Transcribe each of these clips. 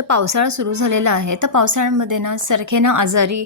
तर पावसाळा सुरू झालेला आहे. तर पावसाळ्यामध्ये ना सारखे ना आजारी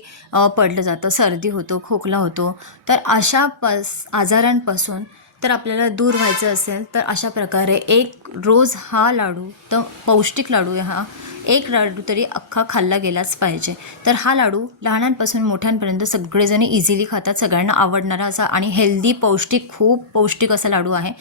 पडलं जातं. सर्दी होतो, खोकला होतो. तर अशा आजारांपासून तर आपल्याला दूर व्हायचं असेल तर अशा प्रकारे एक रोज हा लाडू तर पौष्टिक लाडू आहे हा. एक लाडू तरी अख्खा खाल्ला गेलाच पाहिजे. तर हा लाडू लहानांपासून मोठ्यांपर्यंत सगळेजण इझिली खातात. सगळ्यांना आवडणारा असा आणि हेल्दी पौष्टिक खूप पौष्टिक असा लाडू आहे.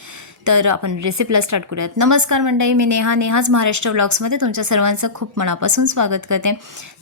तर आपण रेसिपीला स्टार्ट करूयात. नमस्कार मंडळी, मी नेहाज महाराष्ट्र व्लॉग्समध्ये तुमच्या सर्वांचं खूप मनापासून स्वागत करते.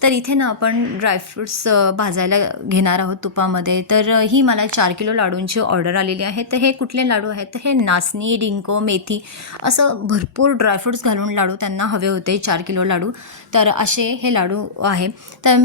तर इथे ना आपण ड्रायफ्रूट्स भाजायला घेणार आहोत तुपामध्ये. तर ही मला 4 किलो लाडूंची ऑर्डर आलेली आहे. तर हे कुठले लाडू आहेत तर हे नाचणी, डिंक, मेथी असं भरपूर ड्रायफ्रूट्स घालून लाडू त्यांना हवे होते. 4 किलो लाडू. तर असे हे लाडू आहे. तर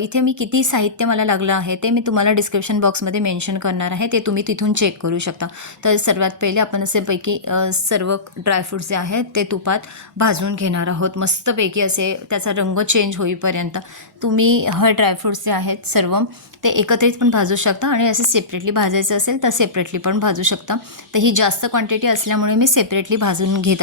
इथे मी किती साहित्य मला लागलं आहे ते मी तुम्हाला डिस्क्रिप्शन बॉक्समध्ये मेन्शन करणार आहे. ते तुम्ही तिथून चेक करू शकता. तर सर्वात पहिले आपण पैकी सर्व ड्रायफ्रूट्स जे आहेत ते तुपात भाजून घेणार आहोत. मस्तपैकी असे त्याचा रंग चेंज होईपर्यंत तुम्ही हे ड्रायफ्रूट्स जे आहेत सर्व ते एकत्रित पण भाजू शकता आणि असे सेपरेटली भाजायचं असेल तर सेपरेटली पण भाजू शकता. तर ही जास्त क्वांटिटी असल्यामुळे मी सेपरेटली भाजून घेत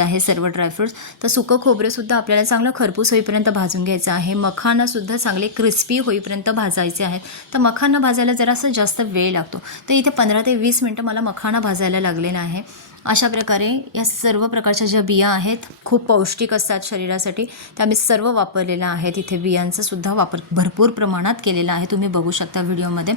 आहे सर्व ड्रायफ्रूट्स. तर सुकं खोबरेसुद्धा आपल्याला चांगलं खरपूस होईपर्यंत भाजून घ्यायचं आहे. मखानासुद्धा चांगले क्रिस्पी होईपर्यंत भाजायचे आहेत. तर मखाना भाजायला जरासं जास्त वेळ लागतो. तर इथे 15 ते 20 मिनटं मला मखाना भाजायला लागलेला आहे. अशा प्रकारे या सर्व प्रकारच्या ज्या बिया आहेत खूप पौष्टिक असतात शरीरासाठी. त्या मी सर्व वापरलेल्या आहेत. इथे बियांचा सुद्धा वापर भरपूर प्रमाणात केलेला आहे, तुम्ही बघू शकता व्हिडिओमध्ये.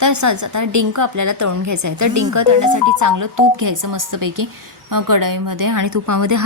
तर आता डिंक आपल्याला तळून घ्यायचं आहे. तर डिंक तळण्यासाठी चांगलं तूप घ्यायचं मस्तपैकी कढईमध्ये आणि तुपामध्ये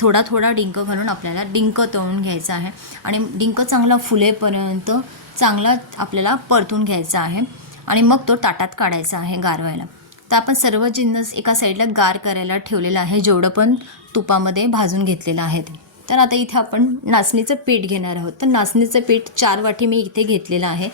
थोडा थोडा डिंक घालून आपल्याला डिंक तळून घ्यायचा आहे. आणि डिंक चांगला फुलेपर्यंत चांगला आपल्याला परतून घ्यायचा आहे आणि मग तो ताटात काढायचा आहे गारवायला. तर आपण सर्व जिन्नस एका साईडला गार करायला ठेवलेलं आहे, जेवढं पण तुपामध्ये भाजून घेतलेलं आहे ते. तर आता इथे आपण नाचणीचं पीठ घेणार आहोत. तर नाचणीचं पीठ 4 वाटी मी इथे घेतलेलं आहे.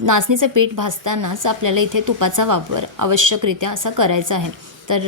नाचणीचं पीठ भाजतानाच आपल्याला इथे तुपाचा वापर आवश्यकरित्या असा करायचा आहे. तर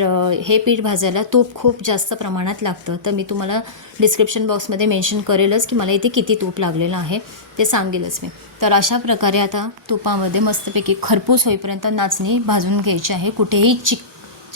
हे पीठ भाजायला तूप खूप जास्त प्रमाणात लागतं. तर मी तुम्हाला डिस्क्रिप्शन बॉक्समध्ये मेन्शन करेलच की मला इथे किती तूप लागलेलं आहे ते सांगेलच मी. तर अशा प्रकारे आता तुपामध्ये मस्तपैकी खरपूस होईपर्यंत नाचणी भाजून घ्यायची आहे. कुठेही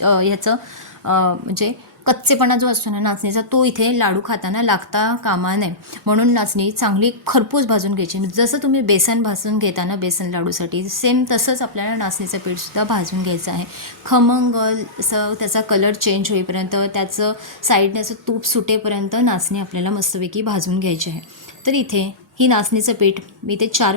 ह्याचं म्हणजे कच्चेपणा जो असतो ना नाचणीचा तो इथे लाडू खाताना लागता कामा नये, म्हणून नाचणी चांगली खरपूस भाजून घ्यायची. जसं तुम्ही बेसन भाजून घेताना बेसन लाडूसाठी सेम तसंच आपल्याला नाचणीचं पीठसुद्धा भाजून घ्यायचं आहे. खमंग असं त्याचा कलर चेंज होईपर्यंत त्याचं साईडने असं तूप सुटेपर्यंत नाचणी आपल्याला मस्तपैकी भाजून घ्यायची आहे. तर इथे ही नाचणीचं पीठ मी ते 4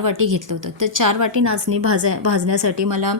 वाटी घेतलं होतं. तर 4 वाटी नाचणी भाजण्यासाठी मला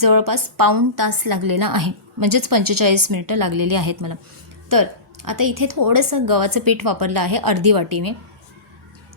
जवळपास पाऊण तास लागलेला आहे, म्हणजेच 45 मिनिटं लागलेली आहेत मला. तर आता इथे थोडंसं गव्हाचं पीठ वापरलं आहे, अर्धी वाटी मी.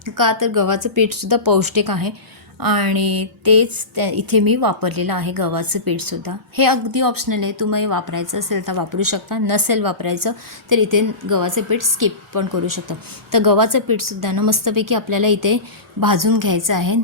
का तर गव्हाचं पीठसुद्धा पौष्टिक आहे आणि तेच इथे मी वापरलेलं आहे गव्हाचं पीठसुद्धा. हे अगदी ऑप्शनल आहे, तुम्ही वापरायचं असेल तर वापरू शकता, नसेल वापरायचं तर इथे गव्हाचं पीठ स्किप पण करू शकता. तर गव्हाचं पीठसुद्धा ना मस्तपैकी आपल्याला इथे भाजून घ्यायचं आहे.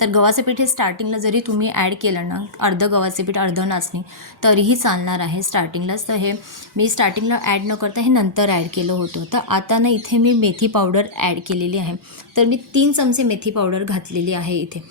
तर गव्हाचं पीठ हे स्टार्टिंगला जरी तुम्ही ॲड केलं ना, अर्धं गव्हाचं पीठ अर्धं नाचणी तरीही चालणार आहे स्टार्टिंगलाच. तर हे मी स्टार्टिंगला ॲड न करता हे नंतर ॲड केलं होतं. तर आता ना इथे मी मेथी पावडर ॲड केलेली आहे. तर मी 3 चमचे मेथी पावडर घातलेली आहे इथे.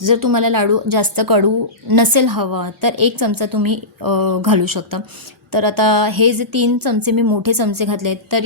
जर तुम्हाला लाडू जास्त कडू नसेल हवा तर 1 चमचा तुम्ही घालू शकता. तर आता हे जे 3 चमचे मी मोठे चमचे घातले आहेत, तर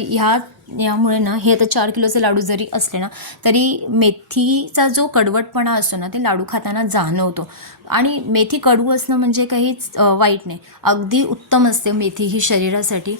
यामुळे ना हे आता 4 किलोचे लाडू जरी असले ना तरी मेथीचा जो कडवटपणा असतो ना ते लाडू खाताना जाणवतो. आणि मेथी कडू असणं म्हणजे काहीच वाईट नाही, अगदी उत्तम असते मेथी ही शरीरासाठी.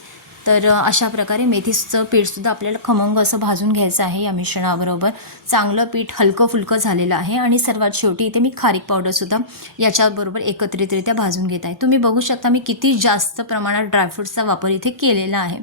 तर अशा प्रकारे मेथीचं पीठसुद्धा आपल्याला खमंग असं भाजून घ्यायचं आहे. या मिश्रणाबरोबर चांगलं पीठ हलकं फुलकं झालेलं आहे. आणि सर्वात शेवटी इथे मी खारीक पावडरसुद्धा याच्याबरोबर एकत्रितरित्या भाजून घेत आहे. तुम्ही बघू शकता मी किती जास्त प्रमाणात ड्रायफ्रूट्सचा वापर इथे केलेला आहे.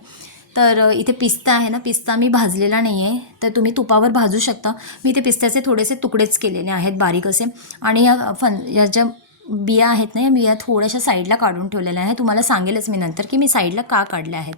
तर इथे पिस्ता आहे ना, पिस्ता मी भाजलेला नाही आहे, तर तुम्ही तुपावर भाजू शकता. मी इथे पिस्त्याचे थोडेसे तुकडेच केलेले आहेत बारीक असे. आणि या ज्या बिया आहेत ना, या बिया थोड्याशा साईडला काढून ठेवलेल्या आहेत. तुम्हाला सांगेलच मी नंतर की मी साईडला का काढल्या आहेत.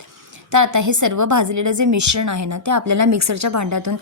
तर आता हे सर्व भाजलेलं जे मिश्रण आहे ना ते आपल्याला मिक्सरच्या भांड्यातून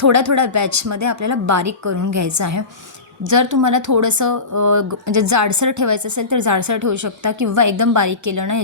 थोड्या बॅचमध्ये आपल्याला बारीक करून घ्यायचं आहे. जर तुम्हाला थोडंसं म्हणजे जाडसर ठेवायचं असेल तर जाडसर ठेवू शकता किंवा एकदम बारीक केलं ना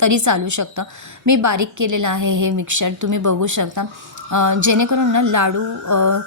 तरी चालू शकतं. मी बारीक केलेलं आहे हे मिक्सर, तुम्ही बघू शकता. जेणेकरून ना लाडू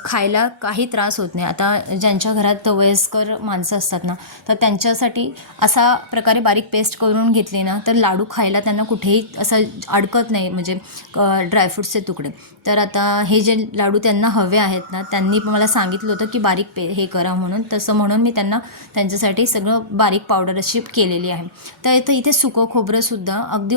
खायला काही त्रास होत नाही. आता ज्यांच्या घरात वयस्कर माणसं असतात ना, तर त्यांच्यासाठी असा प्रकारे बारीक पेस्ट करून घेतली ना, तर लाडू खायला त्यांना कुठेही असं अडकत नाही, म्हणजे ड्रायफ्रूट्सचे तुकडे. तर आता हे जे लाडू त्यांना हवे आहेत ना, त्यांनी मला सांगितलं होतं की बारीक हे करा म्हणून. तसं म्हणून मी त्यांना त्यांच्यासाठी सगळं बारीक पावडर अशी केलेली आहे. तर इथे सुकं खोबरंसुद्धा अगदी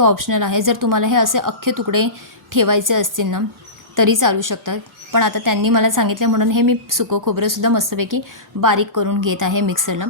ऑप्शनल आहे. जर तुम्हाला हे असे अख्खे तुकडे ठेवायचे असतील ना, तरी चालू शकतात. पण आता त्यांनी मला सांगितलं म्हणून हे मी सुकं खोबरंसुद्धा मस्तपैकी बारीक करून घेत आहे मिक्सरला.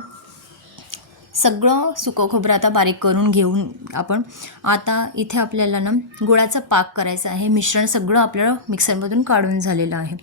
सगळं सुकं खोबरं आता बारीक करून घेऊन आपण आता इथे आपल्याला ना गुळाचा पाक करायचा आहे. मिश्रण सगळं आपल्याला मिक्सरमधून काढून झालेलं आहे.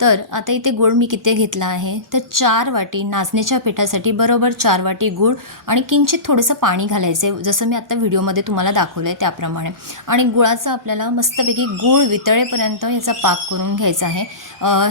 तर आता इथे गूळ मी किती घेतला आहे, तर 4 वाटी नाचणीच्या पिठासाठी बरोबर 4 वाटी गूळ आणि किंचित थोडंसं पाणी घालायचं आहे, जसं मी आत्ता व्हिडिओमध्ये तुम्हाला दाखवलं आहे त्याप्रमाणे. आणि गुळाचा आपल्याला मस्तपैकी गूळ वितळेपर्यंत याचा पाक करून घ्यायचा आहे.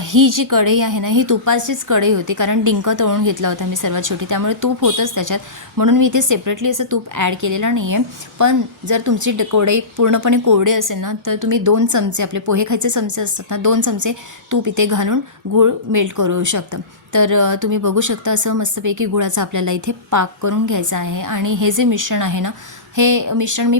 ही जी कढई आहे ना, ही तुपाचीच कढई होती, कारण डिंक तळून घेतला होता मी सर्वात शेवटी, त्यामुळे तूप होतंच त्याच्यात, म्हणून मी इथे सेपरेटली असं तूप ॲड केलेलं नाही आहे. पण जर तुमची कढई पूर्णपणे कोरडी असेल ना, तर तुम्ही 2 चमचे, आपले पोहे खायचे चमचे असतात ना, 2 चमचे तूप इथे घालून गूळ मेल्ट करू शकता. तर तुम्ही बघू शकता असं मस्तपैकी गुळाचा आपल्याला इथे पाक करून घ्यायचा आहे. आणि हे जे मिश्रण आहे ना, हे मिश्रण मी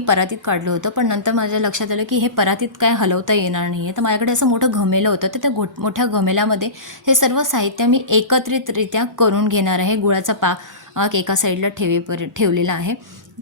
परातीत काढलं होतं, पण नंतर माझ्या लक्षात आलं की हे परातीत काय हलवता येणार नाही आहे. तर माझ्याकडे असं मोठं घमेलं होतं, तर त्या मोठ्या घमेल्यामध्ये हे सर्व साहित्य मी एकत्रितरित्या करून घेणार आहे. गुळाचा पाक एका साईडला ठेवलेला आहे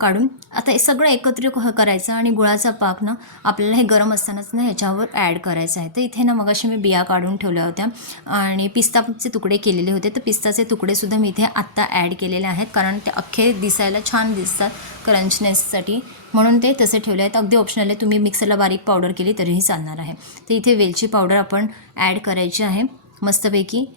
काढून. आता हे सगळं एकत्रित करायचं आणि गुळाचा पाक ना आपल्याला हे गरम असतानाच ना ह्याच्यावर ॲड करायचं आहे. तर इथे ना मगाशी मी बिया काढून ठेवल्या होत्या आणि पिस्ताचे तुकडे केलेले होते, तर पिस्ताचे तुकडेसुद्धा मी इथे आत्ता ॲड केलेले आहेत, कारण ते अख्खे दिसायला छान दिसतात क्रंचनेससाठी, म्हणून ते तसे ठेवले आहेत. अगदी ऑप्शनल आहे, तुम्ही मिक्सरला बारीक पावडर केली तरीही चालणार आहे. तर इथे वेलची पावडर आपण ॲड करायची आहे मस्तपैकी.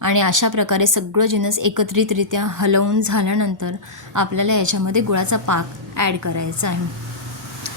आणि अशा प्रकारे सगळं जिन्नस एकत्रितरित्या हलवून झाल्यानंतर आपल्याला याच्यामध्ये गुळाचा पाक ॲड करायचा आहे.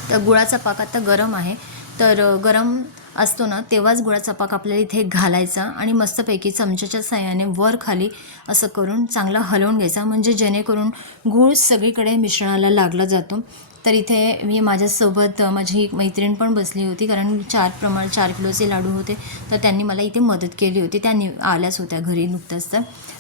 तर गुळाचा पाक आता गरम आहे, तर गरम असतो ना तेव्हाच गुळाचा पाक आपल्याला इथे घालायचा आणि मस्तपैकी चमच्याच्या साहाय्याने वर खाली असं करून चांगला हलवून घ्यायचा, म्हणजे जेणेकरून गूळ सगळीकडे मिश्रणाला लागला जातो. तर इथे मी माझ्यासोबत माझी एक मैत्रीण पण बसली होती, कारण 4 किलोचे लाडू होते, तर त्यांनी मला इथे मदत केली होती. त्यांनी आल्याच होत्या घरी नुकतंच.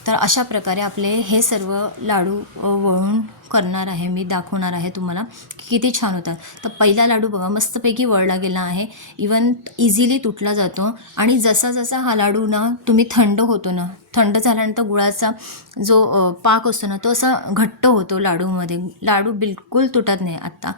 तर अशा प्रकारे आपले हे सर्व लाडू वळून करणार आहे मी, दाखवणार आहे तुम्हाला किती छान होतात. तर पहिला लाडू बघा मस्तपैकी वळला गेला आहे, इवन इझिली तुटला जातो. आणि जसा जसा हा लाडू ना तुम्ही थंड होतो ना, थंड झाल्यानंतर गुळाचा जो पाक असतो ना तो असा घट्ट होतो लाडूमध्ये, लाडू बिलकुल तुटत नाही आत्ता.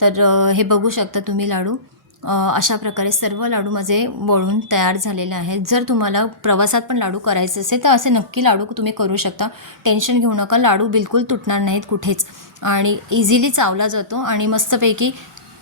तर हे बघू शकता तुम्ही लाडू अशा प्रकारे सर्व लाडू माझे वळून तयार झालेले आहेत. जर तुम्हाला प्रवासात पण लाडू करायचे असेल तर असे नक्की लाडू तुम्ही करू शकता, टेन्शन घेऊ नका, लाडू बिलकुल तुटणार नाहीत कुठेच आणि इझिली चावला जातो आणि मस्तपैकी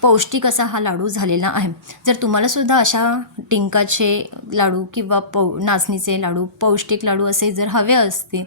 पौष्टिक असा हा लाडू झालेला आहे. जर तुम्हालासुद्धा अशा डिंकाचे लाडू किंवा नाचणीचे लाडू, पौष्टिक लाडू असे जर हवे असतील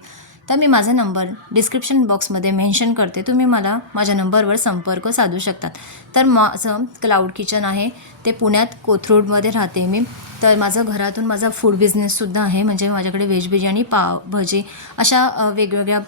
तर मी माझा नंबर डिस्क्रिप्शन बॉक्समध्ये मेन्शन करते, तुम्ही मला माझ्या नंबरवर संपर्क साधू शकतात. तर माझं क्लाउड किचन आहे ते पुण्यात कोथरूडमध्ये राहते मी. तर माझं घरातून माझा फूड बिझनेससुद्धा आहे, म्हणजे माझ्याकडे व्हेज बिर्याणी, पाव भजी अशा वेगवेगळ्या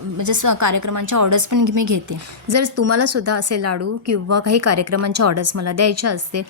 म्हणजे कार्यक्रमांच्या ऑर्डर्स पण मी घेते. जर तुम्हालासुद्धा असे लाडू किंवा काही कार्यक्रमांच्या ऑर्डर्स मला द्यायच्या असतील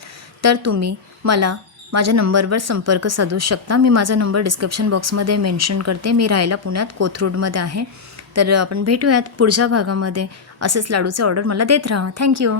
तर तुम्ही मला माझ्या नंबरवर संपर्क साधू शकता. मी माझा नंबर डिस्क्रिप्शन बॉक्समध्ये मेन्शन करते. मी राहायला पुण्यात कोथरूडमध्ये आहे. तर आपण भेटूयात पुढच्या भागामध्ये. असेच लाडूचे ऑर्डर मला देत राहा. थँक्यू.